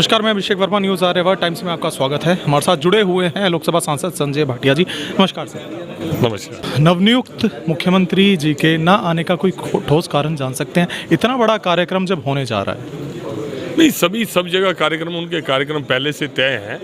नमस्कार, मैं अभिषेक Verma, news Aryavart times में आपका स्वागत है। हमारे साथ जुड़े हुए हैं लोकसभा सांसद संजय भाटिया जी। नमस्कार सर। नमस्कार। नवनियुक्त मुख्यमंत्री जी के ना आने का कोई ठोस कारण जान सकते हैं? इतना बड़ा कार्यक्रम जब होने जा रहा है। नहीं, सब जगह कार्यक्रम, उनके कार्यक्रम पहले से तय हैं,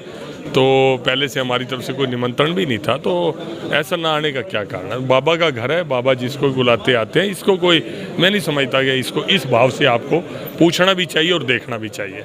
तो पहले से हमारी तरफ से कोई निमंत्रण भी नहीं था, तो ऐसा ना आने का क्या कारण है? बाबा का घर है, बाबा जिसको बुलाते आते हैं। इसको कोई, मैं नहीं समझता कि इसको इस भाव से आपको पूछना भी चाहिए और देखना भी चाहिए।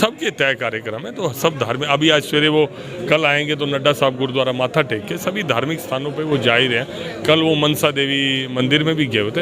सबके तय कार्यक्रम है, तो सब धार्मिक, अभी आज सवेरे वो कल आएंगे तो नड्डा साहब गुरुद्वारा माथा टेक के सभी धार्मिक स्थानों पे वो जा ही रहे हैं। कल वो मनसा देवी मंदिर में भी गए होते।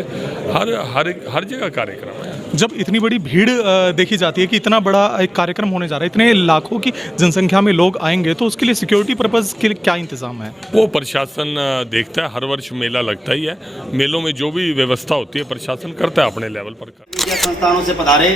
हर जगह कार्यक्रम है। जब इतनी बड़ी भीड़ देखी जाती है कि इतना बड़ा एक कार्यक्रम होने जा रहा है, इतने लाखों की जनसंख्या में लोग आएंगे, तो उसके लिए सिक्योरिटी पर्पज के लिए क्या इंतजाम है? वो प्रशासन देखता है। हर वर्ष मेला लगता ही है। मेलों में जो भी व्यवस्था होती है प्रशासन करता है अपने लेवल पर। मीडिया संस्थानों से पधारे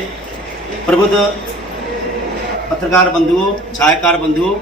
प्रबुद्ध पत्रकार बंधुओं, छायाकार बंधुओं,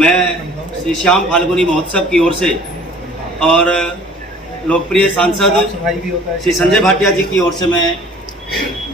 मैं श्री श्याम फाल्गुनी महोत्सव की ओर से और लोकप्रिय सांसद श्री संजय भाटिया जी की ओर से मैं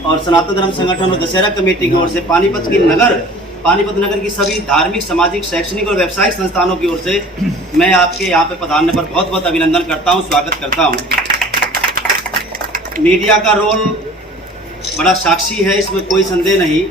और सनातन धर्म संगठन और दशहरा कमेटी की ओर से पानीपत नगर की सभी धार्मिक, सामाजिक, शैक्षणिक और व्यावसायिक संस्थानों की ओर से मैं आपके यहाँ पे पधारने पर बहुत बहुत अभिनंदन करता हूँ, स्वागत करता हूँ। मीडिया का रोल बड़ा साक्षी है, इसमें कोई संदेह नहीं।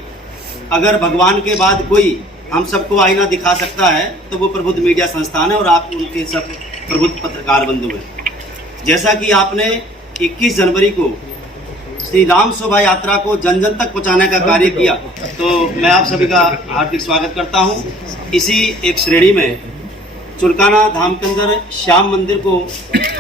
अगर भगवान के बाद कोई हम सबको आईना दिखा सकता है तो वो प्रबुद्ध मीडिया संस्थान है और आप उनके सब प्रबुद्ध पत्रकार बंधु हैं। जैसा कि आपने 21 जनवरी को श्री राम शोभा यात्रा को जन जन तक पहुंचाने का कार्य किया, तो मैं आप सभी का हार्दिक स्वागत करता हूं। इसी एक श्रेणी में चुलकाना धाम के अंदर श्याम मंदिर को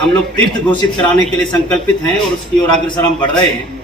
हम लोग तीर्थ घोषित कराने के लिए संकल्पित हैं और उसकी ओर अग्रसर हम बढ़ रहे हैं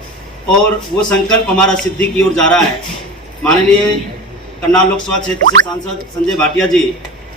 और वो संकल्प हमारा सिद्धि की ओर जा रहा है। माननीय करनाल लोकसभा क्षेत्र से सांसद संजय भाटिया जी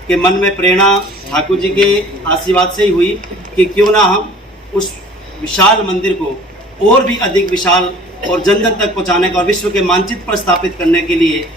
के मन में प्रेरणा ठाकुर जी के आशीर्वाद से ही हुई कि क्यों ना हम उस विशाल मंदिर को और भी अधिक विशाल और जन जन तक पहुंचाने का और विश्व के मानचित्र पर स्थापित करने के लिए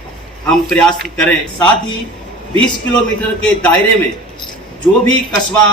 हम प्रयास करें। साथ ही 20 किलोमीटर के दायरे में जो भी कस्बा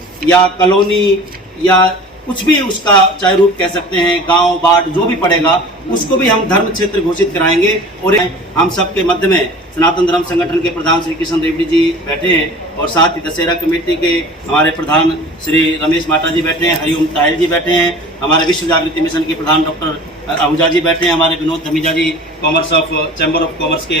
या कॉलोनी या कुछ भी उसका चाहे रूप कह सकते हैं, गांव बाट जो भी पड़ेगा, उसको भी हम धर्म क्षेत्र घोषित कराएंगे। और हम सबके मध्य में सनातन धर्म संगठन के प्रधान श्री कृष्ण रेड्डी जी बैठे हैं और साथ ही दशहरा कमेटी के हमारे प्रधान श्री रमेश माटा जी बैठे हैं, हरिओम तायल जी बैठे हैं, हमारे विश्व जागृति मिशन के प्रधान डॉक्टर आहूजा जी बैठे हैं, हमारे Vinod Dhamija ji commerce of chamber of commerce के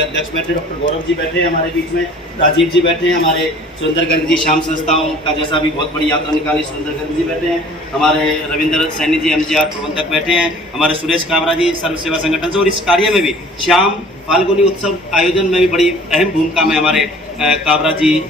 अध्यक्ष बैठे, डॉक्टर गौरव जी बैठे हैं हमारे बीच में, राजीव जी बैठे हैं, हमारे सुरेंद्र गर्ग जी श्याम संस्थाओं का जैसा भी बहुत बड़ी यात्रा निकाली सुरेंद्र गर्ग जी बैठे हैं, हमारे रविंद्र सैनी जी MGR प्रबंधक बैठे हैं, हमारे सुरेश काबरा जी सर्व सेवा संगठन से। और इस कार्य में भी श्याम फाल्गुनी उत्सव आयोजन में भी बड़ी अहम भूमिका में हमारे काबरा जी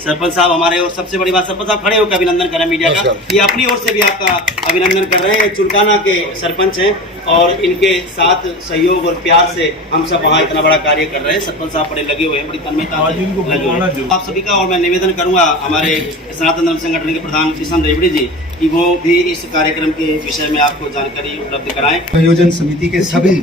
सरपंच साहब हमारे, और सबसे बड़ी बात सरपंच साहब खड़े होकर अभिनंदन करें मीडिया का, ये अपनी ओर से भी आपका अभिनंदन कर रहे हैं। चुलकाना के सरपंच हैं और इनके साथ सहयोग और प्यार से हम सब वहाँ इतना बड़ा कार्य कर रहे हैं। सरपंच साहब बड़े लगे हुए हैं, बड़ी तन्मयता लगे हुए हैं आप सभी का। और मैं निवेदन करूंगा हमारे सनातन धर्म संगठन के प्रधान कृष्ण रेड्डी जी कि वो भी इस कार्यक्रम के विषय में आपको जानकारी उपलब्ध कराएं। आयोजन समिति के सभी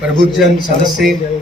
प्रबुद्धजन सदस्य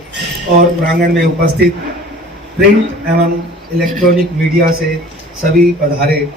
और प्रांगण में उपस्थित प्रिंट एवं इलेक्ट्रॉनिक मीडिया से सभी पधारे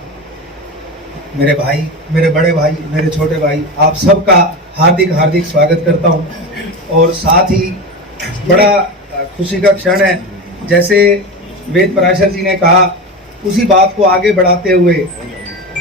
मेरे भाई, मेरे बड़े भाई, मेरे छोटे भाई, आप सबका हार्दिक स्वागत करता हूं। और साथ ही बड़ा खुशी का क्षण है, जैसे वेद पराशर जी ने कहा, उसी बात को आगे बढ़ाते हुए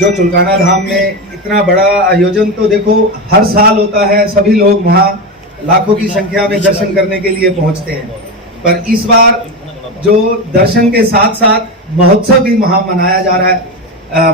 जो चुलकाना धाम में इतना बड़ा आयोजन, तो देखो हर साल होता है, सभी लोग वहाँ लाखों की संख्या में दर्शन करने के लिए पहुँचते हैं, पर इस बार जो दर्शन के साथ साथ महोत्सव भी वहाँ मनाया जा रहा है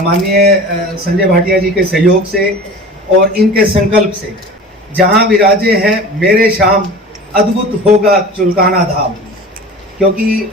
माननीय संजय भाटिया जी के सहयोग से और इनके संकल्प से। जहाँ विराजे हैं मेरे श्याम, अद्भुत होगा चुलकाना धाम, क्योंकि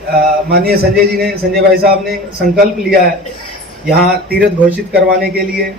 माननीय संजय भाई साहब ने संकल्प लिया है यहाँ तीर्थ घोषित करवाने के लिए।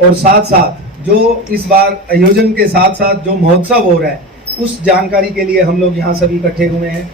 और साथ साथ जो इस बार आयोजन के साथ साथ जो महोत्सव हो रहा है, उस जानकारी के लिए हम लोग यहाँ सभी इकट्ठे हुए हैं।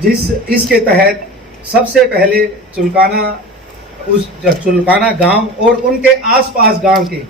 इसके तहत सबसे पहले चुलकाना गांव और उनके आसपास गांव के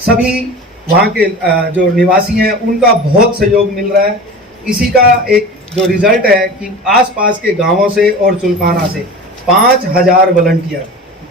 सभी वहाँ के जो निवासी हैं, उनका बहुत सहयोग मिल रहा है। इसी का एक जो रिजल्ट है कि आसपास के गांवों से और चुलकाना से 5000 वॉलंटियर,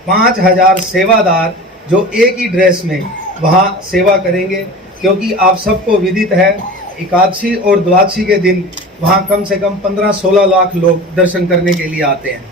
5000 सेवादार जो एक ही ड्रेस में वहाँ सेवा करेंगे। क्योंकि आप सबको विदित है, एकादशी और द्वादशी के दिन वहाँ कम से कम 15-16 लाख लोग दर्शन करने के लिए आते हैं।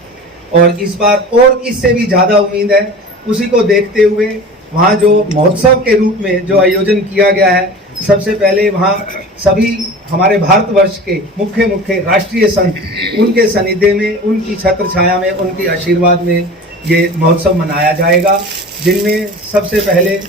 और इस बार और इससे भी ज़्यादा उम्मीद है। उसी को देखते हुए वहाँ जो महोत्सव के रूप में जो आयोजन किया गया है, सबसे पहले वहाँ सभी हमारे भारतवर्ष के मुख्य मुख्य राष्ट्रीय संत, उनके सानिध्य में, उनकी छत्र छाया में, उनके आशीर्वाद में ये महोत्सव मनाया जाएगा, जिनमें सबसे पहले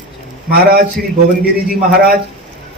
महाराज श्री गोविंद गिरी जी महाराज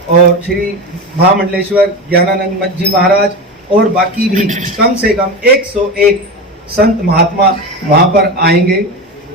और श्री महामंडलेश्वर ज्ञानानंद जी महाराज और बाकी भी कम से कम 101 संत महात्मा वहाँ पर आएंगे।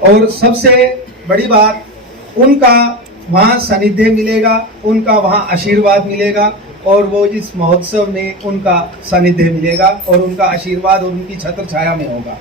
और सबसे बड़ी बात, उनका वहाँ सानिध्य मिलेगा, उनका वहाँ आशीर्वाद मिलेगा और वो इस महोत्सव में उनका सानिध्य मिलेगा और उनका आशीर्वाद और उनकी छत्र छाया में होगा।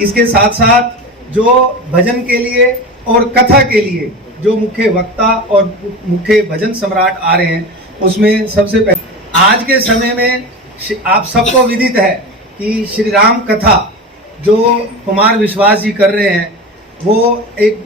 इसके साथ साथ जो भजन के लिए और कथा के लिए जो मुख्य वक्ता और मुख्य भजन सम्राट आ रहे हैं, उसमें सबसे पहले आज के समय में आप सबको विदित है कि श्री राम कथा जो कुमार विश्वास जी कर रहे हैं, वो एक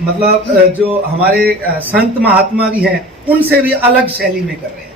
मतलब जो हमारे संत महात्मा भी हैं, उनसे भी अलग शैली में कर रहे हैं।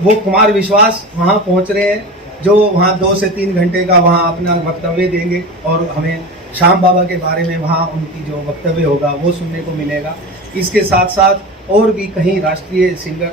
वो कुमार विश्वास वहाँ पहुँच रहे हैं, जो वहाँ 2 से 3 घंटे का वहाँ अपना वक्तव्य देंगे और हमें श्याम बाबा के बारे में वहाँ उनकी जो वक्तव्य होगा वो सुनने को मिलेगा। इसके साथ साथ और भी कहीं राष्ट्रीय सिंगर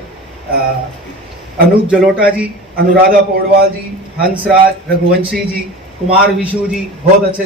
अनूप जलोटा जी, अनुराधा पौडवाल जी, हंसराज रघुवंशी जी, कुमार विशु जी बहुत अच्छे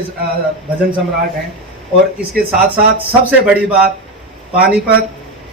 भजन सम्राट हैं। और इसके साथ साथ सबसे बड़ी बात, पानीपत,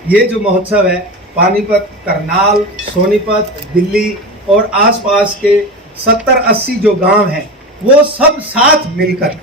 ये जो महोत्सव है, पानीपत, करनाल, सोनीपत, दिल्ली और आसपास के 70-80 जो गांव हैं, वो सब साथ मिलकर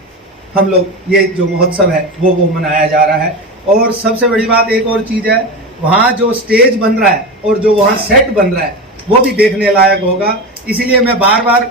हम लोग ये जो महोत्सव है वो मनाया जा रहा है। और सबसे बड़ी बात एक और चीज़ है, वहाँ जो स्टेज बन रहा है और जो वहाँ सेट बन रहा है वो भी देखने लायक होगा। इसीलिए मैं बार बार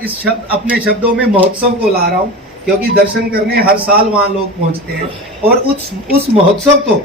अपने शब्दों में महोत्सव को ला रहा हूँ, क्योंकि दर्शन करने हर साल वहाँ लोग पहुँचते हैं। और उस महोत्सव को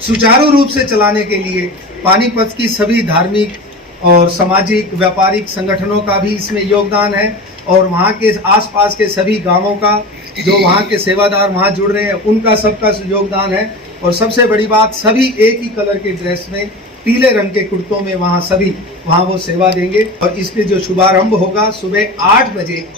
सुचारू रूप से चलाने के लिए पानीपत की सभी धार्मिक और सामाजिक व्यापारिक संगठनों का भी इसमें योगदान है और वहाँ के आसपास के सभी गांवों का जो वहाँ के सेवादार वहाँ जुड़ रहे हैं, उनका सबका योगदान है। और सबसे बड़ी बात, सभी एक ही कलर के ड्रेस में, पीले रंग के कुर्तों में वहाँ सभी वहाँ वो सेवा देंगे। और इसके जो शुभारंभ होगा सुबह 8 बजे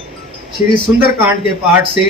श्री सुंदरकांड के पाठ से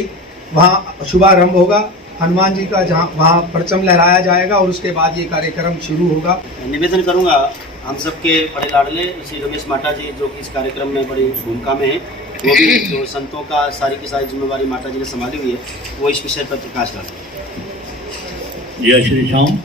वहाँ शुभारंभ होगा, हनुमान जी का, जहाँ वहाँ परचम लहराया जाएगा और उसके बाद ये कार्यक्रम शुरू होगा। निवेदन करूंगा हम सबके बड़े लाडले श्री रमेश माटा जी, जो कि इस कार्यक्रम में बड़ी भूमिका में है, वो भी जो संतों का सारी की सारी जिम्मेवारी माता जी ने संभाली हुई है, वो इस विषय पर प्रकाश डालें। जय श्री श्याम।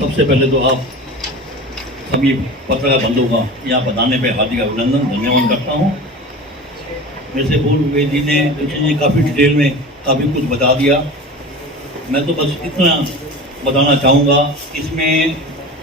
सबसे पहले तो आप सभी पत्रकार बंधुओं का यहाँ पर आने पर हार्दिक अभिनंदन धन्यवाद करता हूँ। वैसे पूर्व जी ने जी काफ़ी डिटेल में काफ़ी कुछ बता दिया। मैं तो बस इतना बताना चाहूँगा, इसमें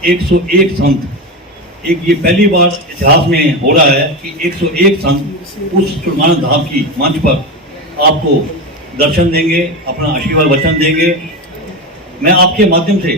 101 संत, एक ये पहली बार इतिहास में हो रहा है कि 101 संत उस सुरमान धाम की मंच पर आपको दर्शन देंगे, अपना आशीर्वाद वचन देंगे। मैं आपके माध्यम से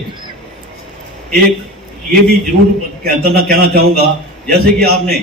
एक ये भी जरूर कहना चाहूँगा, जैसे कि आपने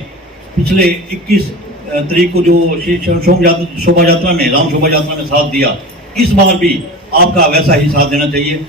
पिछले 21 तारीख को जो श्री शोभा यात्रा में, राम शोभा यात्रा में साथ दिया, इस बार भी आपका वैसा ही साथ देना चाहिए।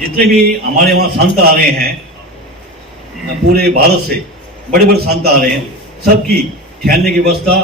जितने भी हमारे वहाँ संत आ रहे हैं, पूरे भारत से बड़े बड़े संत आ रहे हैं, सबकी ठहरने की व्यवस्था,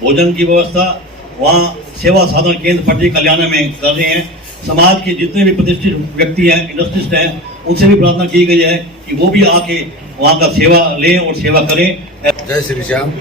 भोजन की व्यवस्था वहाँ सेवा साधन केंद्र पट्टी कल्याण में कर रहे हैं। समाज के जितने भी प्रतिष्ठित व्यक्ति हैं, इंडस्ट्रिस्ट हैं, उनसे भी प्रार्थना की गई है कि वो भी आके वहाँ का सेवा लें और सेवा करें। जय श्री श्याम।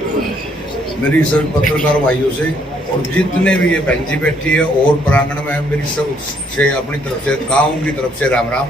मेरी सभी पत्रकार भाइयों से और जितने भी ये बहन जी बैठी है और प्रांगण में मेरी सब से अपनी तरफ से, गाँव की तरफ से राम राम।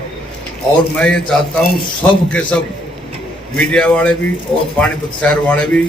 और मैं ये चाहता हूँ सब के सब मीडिया वाले भी और पानीपत शहर वाले भी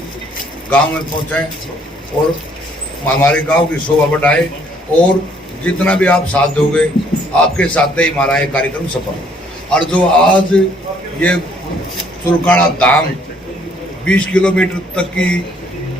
गांव में पहुंचाएं और हमारे गांव की शोभा बढ़ाए। और जितना भी आप साथ दोगे, आपके साथ ही हमारा ये कार्यक्रम सफल। और जो आज ये सुरकाड़ा धाम 20 किलोमीटर तक की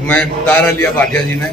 मैं दायरा लिया भाटिया जी ने,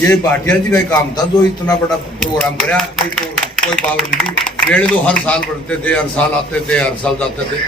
ये भाटिया जी का ही काम था जो इतना बड़ा प्रोग्राम कराया। कोई पावर नहीं थी। मेले तो हर साल बढ़ते थे, हर साल आते थे, हर साल जाते थे।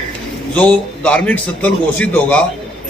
जो धार्मिक स्थल घोषित होगा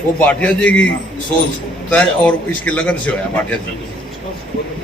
वो भाटिया जी की सोच तय और इसकी लगन से होया भाटिया जी।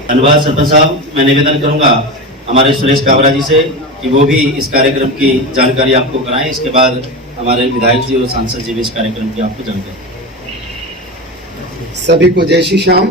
धन्यवाद सरपंच साहब। मैं निवेदन करूंगा हमारे सुरेश काबरा जी से कि वो भी इस कार्यक्रम की जानकारी आपको कराएं। इसके बाद हमारे विधायक जी और सांसद जी भी इस कार्यक्रम की आपको जानकारी। सभी को जय श्री श्याम।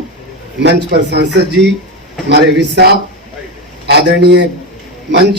मंच पर सांसद जी, हमारे विज साहब, आदरणीय मंच,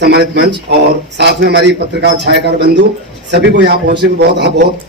सम्मानित मंच और साथ में हमारी पत्रकार छायाकार बंधु, सभी को यहाँ पहुँचने में बहुत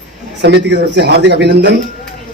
समिति की तरफ से हार्दिक अभिनंदन।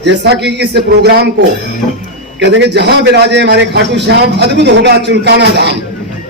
जैसा कि इस प्रोग्राम को कहते हैं कि जहाँ विराजे हमारे खाटू श्याम अद्भुत होगा चुलकाना धाम,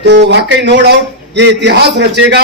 तो वाकई नो डाउट ये इतिहास रचेगा।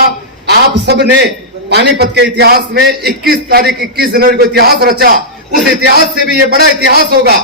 आप सब ने पानीपत के इतिहास में 21 जनवरी को इतिहास रचा, उस इतिहास से भी ये बड़ा इतिहास होगा।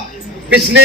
पिछले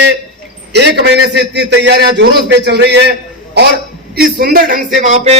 1 महीने से इतनी तैयारियां जोरों पे चल रही है और इस सुंदर ढंग से वहां पे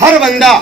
हर बंदा,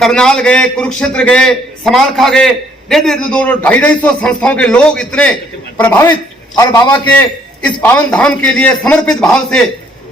करनाल गए, कुरुक्षेत्र गए, समालखा गए, 250 संस्थाओं के लोग इतने प्रभावित और बाबा के इस पावन धाम के लिए समर्पित भाव से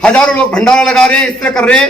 हजारों लोग भंडारा लगा रहे हैं, इस तरह कर रहे हैं।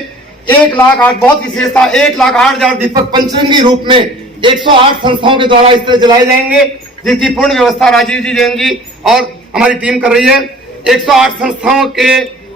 1,08,000 बहुत विशेषता, 1,08,000 दीपक पंचरंगी रूप में 108 संस्थाओं के द्वारा इस तरह जलाए जाएंगे, जिसकी पूर्ण व्यवस्था राजीव जी, जैन जी और हमारी टीम कर रही है। 108 संस्थाओं के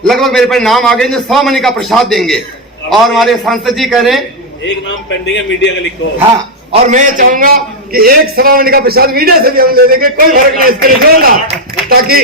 लगभग मेरे पास नाम आ गए जो 100 मणि का प्रसाद देंगे और हमारे सांसद जी कह रहे हैं एक नाम पेंडिंग है, मीडिया का लिखो। हाँ, और मैं चाहूंगा कि 1 मणि का प्रसाद मीडिया से भी हम ले लेंगे, कोई फर्क नहीं, इसके लिए जोड़ना, ताकि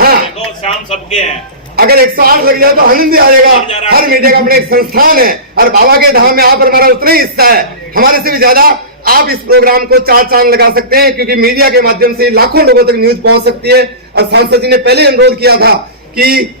हाँ, शाम सबके हैं। अगर 108 लग जाए तो आनंद भी आएगा। हर मीडिया का अपना एक संस्थान है और बाबा के धाम में आप और हमारा उतना ही हिस्सा है, हमारे से भी ज्यादा। आप इस प्रोग्राम को 4 चांद लगा सकते हैं क्योंकि मीडिया के माध्यम से लाखों लोगों तक न्यूज पहुंच सकती है। और सांसद जी ने पहले अनुरोध किया था कि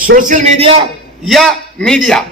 सोशल मीडिया या मीडिया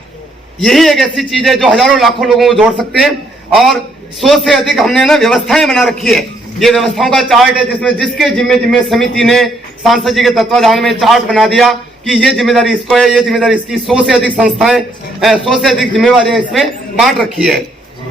यही एक ऐसी चीज है जो हजारों लाखों लोगों को जोड़ सकते हैं और 100 से अधिक हमने ना व्यवस्थाएं बना रखी है। ये व्यवस्थाओं का चार्ट है जिसमें जिसके जिम्मे समिति ने सांसद जी के तत्वाधान में चार्ट बना दिया कि ये जिम्मेदारी इसको है, ये जिम्मेदारी इसकी। 100 से अधिक संस्थाएं, 100 से अधिक जिम्मेवारियां इसमें बांट रखी है।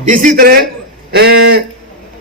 इसी तरह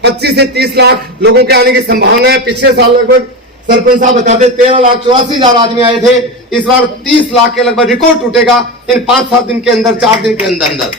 25 से 30 लाख लोगों के आने की संभावना है। पिछले साल लगभग सरपंच साहब बताते 13,84,000 आदमी आए थे, इस बार 30 लाख के लगभग रिकॉर्ड टूटेगा इन 5-7 दिन के अंदर, 4 दिन के अंदर।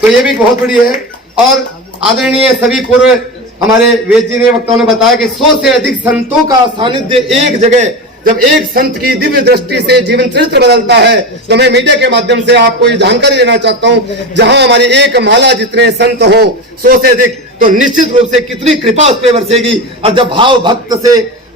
तो ये भी बहुत बड़ी है। और आदरणीय सभी पूर्व हमारे वेद जी ने, वक्ताओं ने बताया कि 100 से अधिक संतों का सानिध्य एक जगह, जब एक संत की दिव्य दृष्टि से जीवन चरित्र बदलता है, तो मैं मीडिया के माध्यम से आपको ये जानकारी देना चाहता हूँ, जहां हमारी एक माला जितने संत हो 100 से अधिक, तो निश्चित रूप से कितनी कृपा उस पर बरसेगी। और जब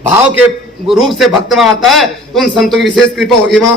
भाव के रूप से भक्त वहां आता है तो उन संतों की विशेष कृपा होगी वहां।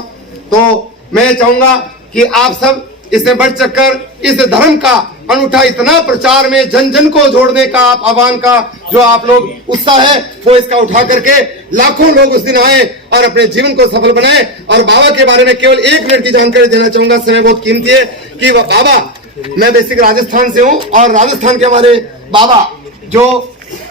तो मैं चाहूंगा कि आप सब इसमें बढ़ चढ़कर इस धर्म का अनूठा इतना प्रचार में जन जन को जोड़ने का आप आह्वान का जो आप लोग उत्साह है वो इसका उठा करके लाखों लोग उस दिन आए और अपने जीवन को सफल बनाए। और बाबा के बारे में केवल 1 मिनट की जानकारी देना चाहूंगा, समय बहुत कीमती है कि वह बाबा, मैं बेसिक राजस्थान से हूँ और राजस्थान के हमारे बाबा जो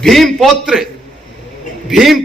भीम भीम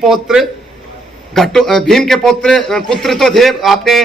के पुत्र तो थे आपके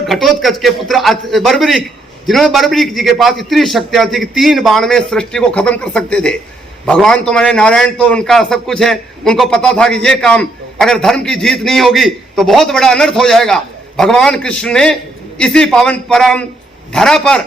घटोत्कच के पुत्र बर्बरीक, जिन्होंने बर्बरीक जी के पास इतनी शक्तियां थी कि 3 बाण में सृष्टि को खत्म कर सकते थे। भगवान तो हमारे नारायण तो उनका सब कुछ है, उनको पता था कि ये काम अगर धर्म की जीत नहीं होगी तो बहुत बड़ा अनर्थ हो जाएगा। भगवान कृष्ण ने इसी पावन परम धरा पर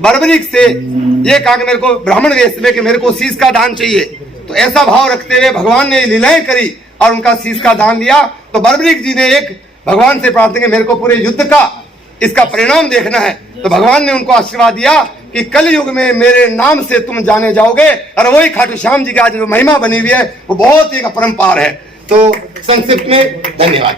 बर्बरीक से ये कहा कि मेरे को ब्राह्मण वेश में कि मेरे को शीश का दान चाहिए, तो ऐसा भाव रखते हुए भगवान ने लीलाएं करी और उनका शीश का दान लिया। तो बर्बरीक जी ने एक भगवान से प्रार्थना की मेरे को पूरे युद्ध का इसका परिणाम देखना है, तो भगवान ने उनको आशीर्वाद दिया कि कल युग में मेरे नाम से तुम जाने जाओगे। और वही खाटू श्याम जी की आज जो महिमा बनी हुई है वो बहुत ही अपरंपार है। तो संक्षिप्त में धन्यवाद।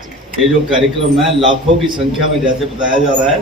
ये जो कार्यक्रम है लाखों की संख्या में जैसे बताया जा रहा है,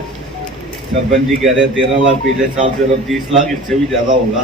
सरपंच जी कह रहे हैं 13 लाख पिछले साल से, अब 30 लाख, इससे भी ज्यादा होगा।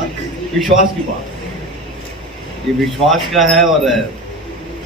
विश्वास की बात, ये विश्वास का है। और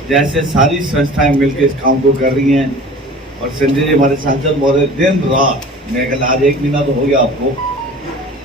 जैसे सारी संस्थाएं मिलकर इस काम को कर रही हैं और संजय जी हमारे सांसद महोदय दिन रात, मैं कल आज 1 महीना तो हो गया आपको,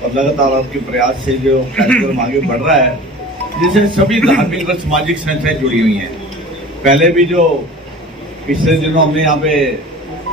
और लगातार आपके प्रयास से जो कार्यक्रम आगे बढ़ रहा है, जिससे सभी धार्मिक और सामाजिक संस्थाएं जुड़ी हुई हैं। पहले भी जो पिछले दिनों हमने यहाँ पे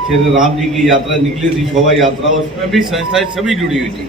श्री राम जी की यात्रा निकली थी, शोभा यात्रा, उसमें भी संस्थाएं सभी जुड़ी हुई थी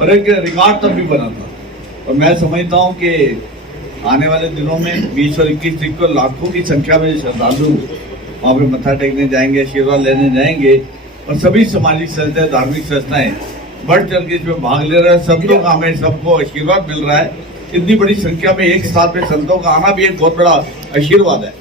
और एक रिकॉर्ड तब भी बना था। और मैं समझता हूँ कि आने वाले दिनों में 20 और 21 तारीख को लाखों की संख्या में श्रद्धालु वहाँ पे मत्था टेकने जाएंगे, आशीर्वाद लेने जाएंगे। और सभी सामाजिक संस्थाएं, धार्मिक संस्थाएं बढ़ चढ़ के इसमें भाग ले रहे हैं। सब लोग हमें सबको आशीर्वाद मिल रहा है। इतनी बड़ी संख्या में एक साथ में संतों का आना भी एक बहुत बड़ा आशीर्वाद है।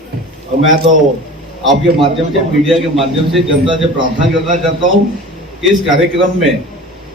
और मैं तो आपके माध्यम से, मीडिया के माध्यम से जनता से प्रार्थना करना चाहता हूँ कि इस कार्यक्रम में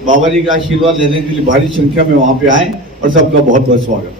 बाबा जी का आशीर्वाद लेने के लिए भारी संख्या में वहाँ पे आए और सबका बहुत बहुत स्वागत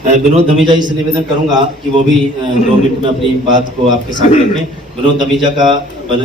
है। मैं विनोद धमीजा जी से निवेदन करूंगा कि वो भी 2 मिनट में अपनी बात को आपके सामने रखें। विनोद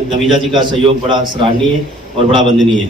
धमीजा जी का सहयोग बड़ा सराहनीय है और बड़ा वंदनीय है।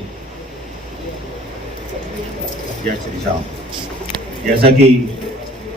जय श्री राम। जैसा कि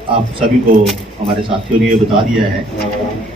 आप सभी को हमारे साथियों ने ये बता दिया है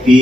कि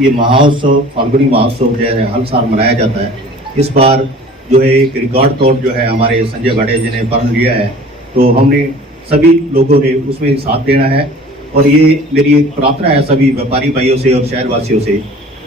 ये महोत्सव फाल्गुनी महोत्सव जो है हर साल मनाया जाता है। इस बार जो है एक रिकॉर्ड तोड़ जो है हमारे संजय भाटिया जी ने प्रण लिया है, तो हमने सभी लोगों ने उसमें साथ देना है। और ये मेरी एक प्रार्थना है सभी व्यापारी भाइयों से और शहरवासियों से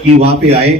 कि वहाँ पे आए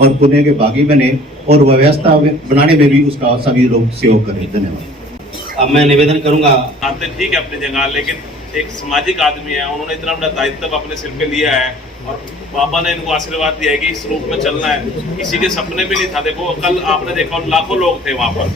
और पुण्य के भागी बने और व्यवस्था बनाने में भी उसका सभी लोग सहयोग करें। धन्यवाद। अब मैं निवेदन करूंगा, आते ठीक है अपनी जगह, लेकिन एक सामाजिक आदमी है, उन्होंने इतना बड़ा दायित्व अपने सिर पे लिया है और बाबा ने इनको आशीर्वाद दिया है कि इस रूप में चलना है। किसी के सपने में नहीं था। देखो कल आपने देखा लाखों लोग थे वहाँ पर।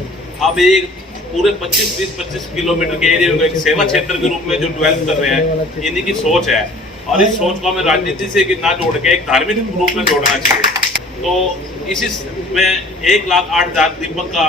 अब एक पूरे 25 किलोमीटर के एरिया को एक सेवा क्षेत्र के रूप में जो डेवलप कर रहे हैं, इन्हीं की सोच है। और इस सोच को हमें राजनीति से ना जोड़ के एक धार्मिक रूप में जोड़ना चाहिए। तो इसी में 1,08,000 दीपक का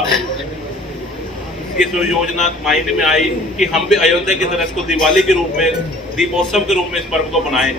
ये जो योजना माइंड में आई कि हम भी अयोध्या की तरह इसको दिवाली के रूप में, दीपोत्सव के रूप में इस पर्व को बनाएं।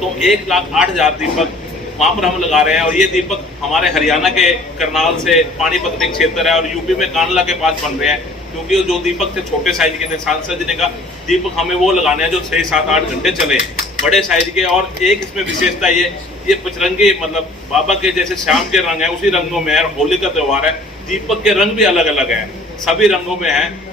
तो 1,08,000 दीपक वहाँ पर हम लगा रहे हैं। और ये दीपक हमारे हरियाणा के करनाल से पानीपत के क्षेत्र है और यूपी में कांडला के पास बन रहे हैं, क्योंकि जो दीपक थे छोटे साइज के थे। सांसद जी ने कहा दीपक हमें वो लगाने हैं जो 6, 7, 8 घंटे चले, बड़े साइज के। और एक इसमें विशेषता ये पचरंगी, मतलब बाबा के जैसे श्याम के रंग है उसी रंगों में है। और होली का त्यौहार है, दीपक के रंग भी अलग अलग है, सभी रंगों में है।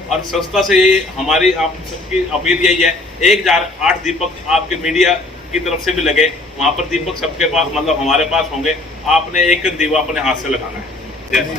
और संस्था से ये हमारी आप सबकी अपील यही है, 1,008 दीपक आपके मीडिया की तरफ से भी लगे। वहाँ पर दीपक सबके पास, मतलब हमारे पास होंगे। आपने एक दीवा अपने हाथ से लगाना है।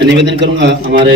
निवेदन करूंगा हमारे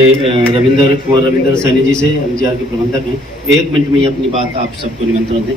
रविंदर सैनी जी से, एमजीआर के प्रबंधक हैं। 1 मिनट में ही अपनी बात आप सबको निमंत्रण दें।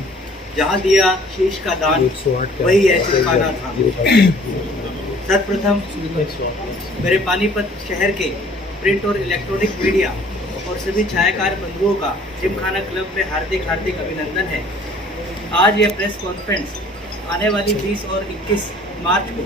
जहाँ दिया शीश का दान वही है चिमखाना था। सर्वप्रथम मेरे पानीपत शहर के प्रिंट और इलेक्ट्रॉनिक मीडिया और सभी छायाकार बंधुओं का जिमखाना क्लब में हार्दिक अभिनंदन है। आज यह प्रेस कॉन्फ्रेंस आने वाली 20 और 21 मार्च को,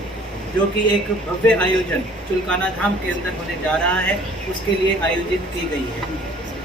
जो कि एक भव्य आयोजन चुलकाना धाम के अंदर होने जा रहा है, उसके लिए आयोजित की गई है।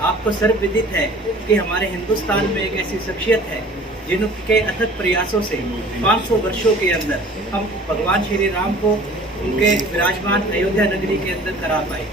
आपको सर्वविदित है कि हमारे हिंदुस्तान में एक ऐसी शख्सियत है जिनके अथक प्रयासों से 500 वर्षों के अंदर हम भगवान श्री राम को उनके विराजमान अयोध्या नगरी के अंदर करा पाए।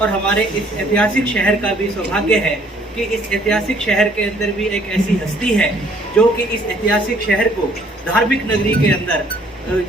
और हमारे इस ऐतिहासिक शहर का भी सौभाग्य है कि इस ऐतिहासिक शहर के अंदर भी एक ऐसी हस्ती है जो कि इस ऐतिहासिक शहर को धार्मिक नगरी के अंदर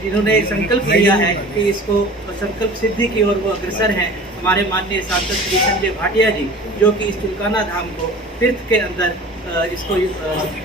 जिन्होंने संकल्प लिया है कि इसको संकल्प सिद्धि की ओर वो अग्रसर हैं। हमारे माननीय सांसद श्री संजय भाटिया जी, जो कि इस चुलकाना धाम को तीर्थ के अंदर इसको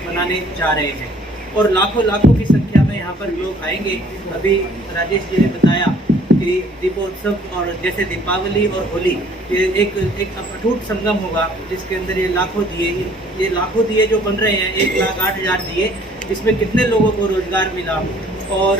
मनाने जा रहे हैं। और लाखों की संख्या में यहाँ पर लोग आएंगे। अभी राजेश जी ने बताया कि दीपोत्सव और जैसे दीपावली और होली ये एक अटूट संगम होगा, जिसके अंदर ये लाखों दिए जो बन रहे हैं, 1,08,000 दिए, इसमें कितने लोगों को रोजगार मिला। और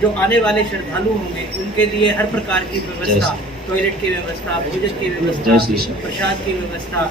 जो आने वाले श्रद्धालु होंगे उनके लिए हर प्रकार की व्यवस्था, टॉयलेट की व्यवस्था, भोजन की व्यवस्था, प्रसाद की व्यवस्था,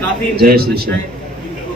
काफ़ी व्यवस्थाएं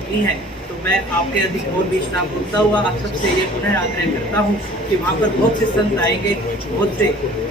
की हैं। तो मैं आपके अधिक और भी स्नान करता हुआ आप सबसे ये पुनः आग्रह करता हूँ कि वहाँ पर बहुत से संत आएंगे, बहुत से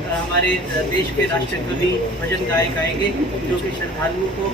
हमारे देश के राष्ट्र कवि, भजन गायक आएंगे, जो कि श्रद्धालुओं को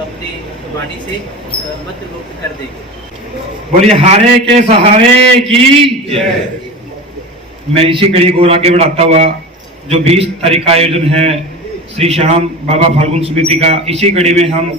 अपनी वाणी से मंत्रमुग्ध कर देंगे। बोलिए हारे के सहारे की। मैं इसी कड़ी को आगे बढ़ाता हुआ जो 20 तारीख का आयोजन है श्री श्याम बाबा फाल्गुन समिति का, इसी कड़ी में हम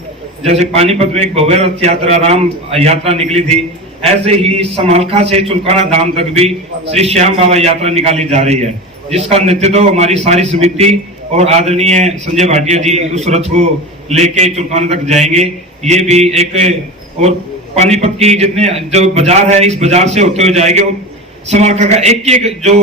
जैसे पानीपत में एक भव्य रथ यात्रा राम यात्रा निकली थी, ऐसे ही समालखा से चुलकाना धाम तक भी श्री श्याम बाबा यात्रा निकाली जा रही है, जिसका नेतृत्व हमारी सारी समिति और आदरणीय संजय भाटिया जी उस रथ को लेके चुलकाना तक जाएंगे। ये भी एक और पानीपत की जितने जो बाजार है, इस बाजार से होते हुए जाएंगे। और समालखा का एक जो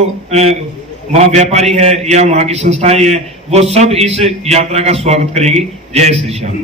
वहाँ व्यापारी है या वहाँ की संस्थाएं हैं, वो सब इस यात्रा का स्वागत करेंगी। जय श्री श्याम।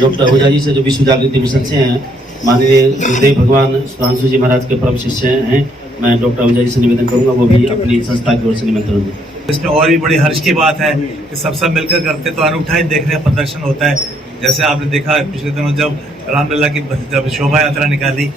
डॉक्टर आहूजा जी से जो विश्व जागृति मिशन से हैं, माननीय गुरुदेव भगवान सुधांशु जी महाराज के परम शिष्य हैं, मैं डॉक्टर आहूजा जी से निवेदन करूंगा वो भी अपनी संस्था की ओर से निमंत्रण दें। इसमें और भी बड़ी हर्ष की बात है कि सब मिलकर करते तो अनूठा ही देखने का प्रदर्शन होता है। जैसे आपने देखा पिछले दिनों जब रामलला की जब शोभा यात्रा निकाली,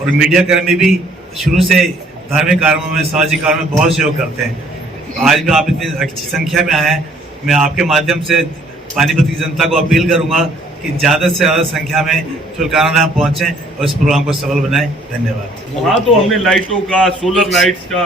और मीडिया कर्मी भी शुरू से धार्मिक कार्यों में, सामाजिक कार्यों में बहुत सहयोग करते हैं। आज भी आप इतनी अच्छी संख्या में आए हैं। मैं आपके माध्यम से पानीपत की जनता को अपील करूंगा कि ज़्यादा से ज़्यादा संख्या में चुलकाना धाम पहुँचें और इस प्रोग्राम को सफल बनाएं। धन्यवाद। वहाँ तो हमने लाइटों का, सोलर लाइट्स का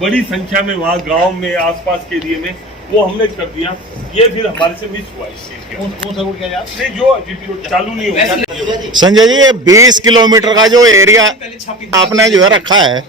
बड़ी संख्या में वहाँ गांव में आसपास के एरिया में वो हमने कर दिया। ये फिर हमारे से मिस हुआ इस चीज के नहीं, जो जीपी रोड चालू नहीं होगा। संजय जी, ये 20 किलोमीटर का जो एरिया आपने जो है रखा है,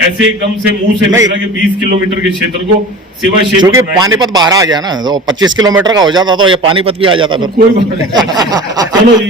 ऐसे एकदम से मुंह से निकला कि 20 किलोमीटर के क्षेत्र को सेवा क्षेत्र, क्योंकि पानीपत बाहर आ गया ना, तो 25 किलोमीटर का हो जाता तो ये पानीपत भी आ जाता फिर। कोई बात नहीं, चलो जी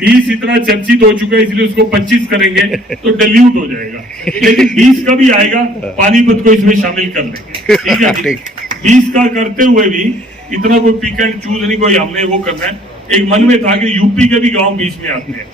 20 इतना चर्चित हो चुका है इसलिए उसको 25 करेंगे तो डिल्यूट हो जाएगा, लेकिन 20 का भी आएगा, पानीपत को इसमें शामिल कर लेंगे। ठीक है, 20 का करते हुए भी इतना कोई पिक एंड चूज नहीं, कोई हमने वो करना है। एक मन में था कि यूपी के भी गांव बीच में आते हैं,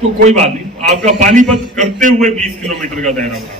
तो कोई बात नहीं, आपका पानीपत करते हुए 20 किलोमीटर का दायरा बना।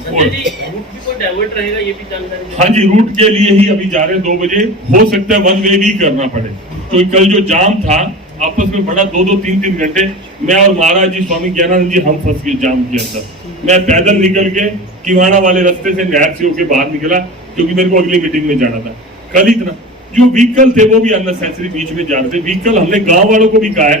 डाइवर्ट रहेगा ये भी जानकारी। हाँ जी, रूट के लिए ही अभी जा रहे हैं 2 बजे, हो सकता है 1 वे भी करना पड़े, तो कल जो जाम था आपस में बड़ा 2-2, 3-3 घंटे, मैं और महाराज जी स्वामी ज्ञानानंद जी हम फंस गए जाम के अंदर। मैं पैदल निकल के किवाड़ा वाले रास्ते से नहर से होके बाहर निकला, क्योंकि मेरे को अगली मीटिंग में जाना था। कल इतना जो व्हीकल थे वो भी अननेसेसरी बीच में जा रहे थे। व्हीकल हमने गांव वालों को भी कहा है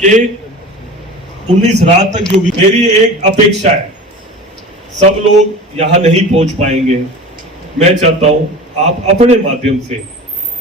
कि 19 रात तक जो मेरी एक अपेक्षा है, सब लोग यहाँ नहीं पहुंच पाएंगे, मैं चाहता हूं आप अपने माध्यम से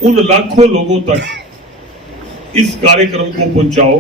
उन लाखों लोगों तक इस कार्यक्रम को पहुंचाओ,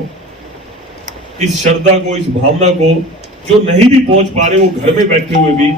इस श्रद्धा को, इस भावना को, जो नहीं भी पहुंच पा रहे वो घर में बैठे हुए भी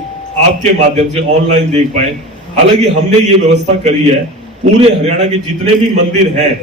आपके माध्यम से ऑनलाइन देख पाए। हालांकि हमने ये व्यवस्था करी है, पूरे हरियाणा के जितने भी मंदिर हैं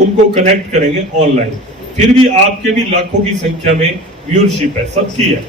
उनको कनेक्ट करेंगे ऑनलाइन, फिर भी आपके भी लाखों की संख्या में व्यूअरशिप है, सबकी है,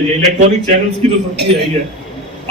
इलेक्ट्रॉनिक चैनल्स की तो सबकी है ही है।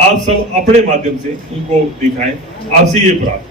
आप सब अपने माध्यम से उनको दिखाएं, आपसे ये प्राप्त।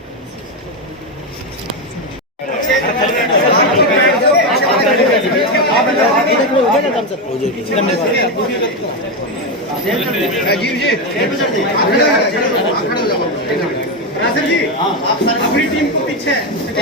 अपनी टीम को पीछे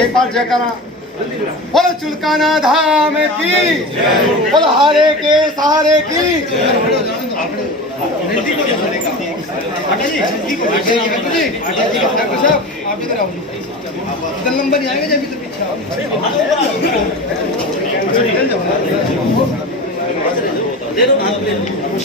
एक बार जयकारा बोलो चुलकाना धाम की, बोलो हारे के सहारे की। नंबर नहीं आएगा जब पीछे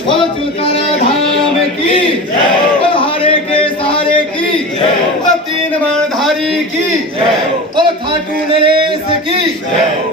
बोलो चुलकाना धाम की, बोलो हारे के सहारे की, बोलो 3 बाणधारी की, बोलो खाटू नरेश की,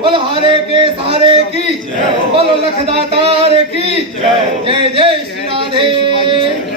बोलो हारे के सहारे की, बोलो लखदातार की। जय जय श्री राधे।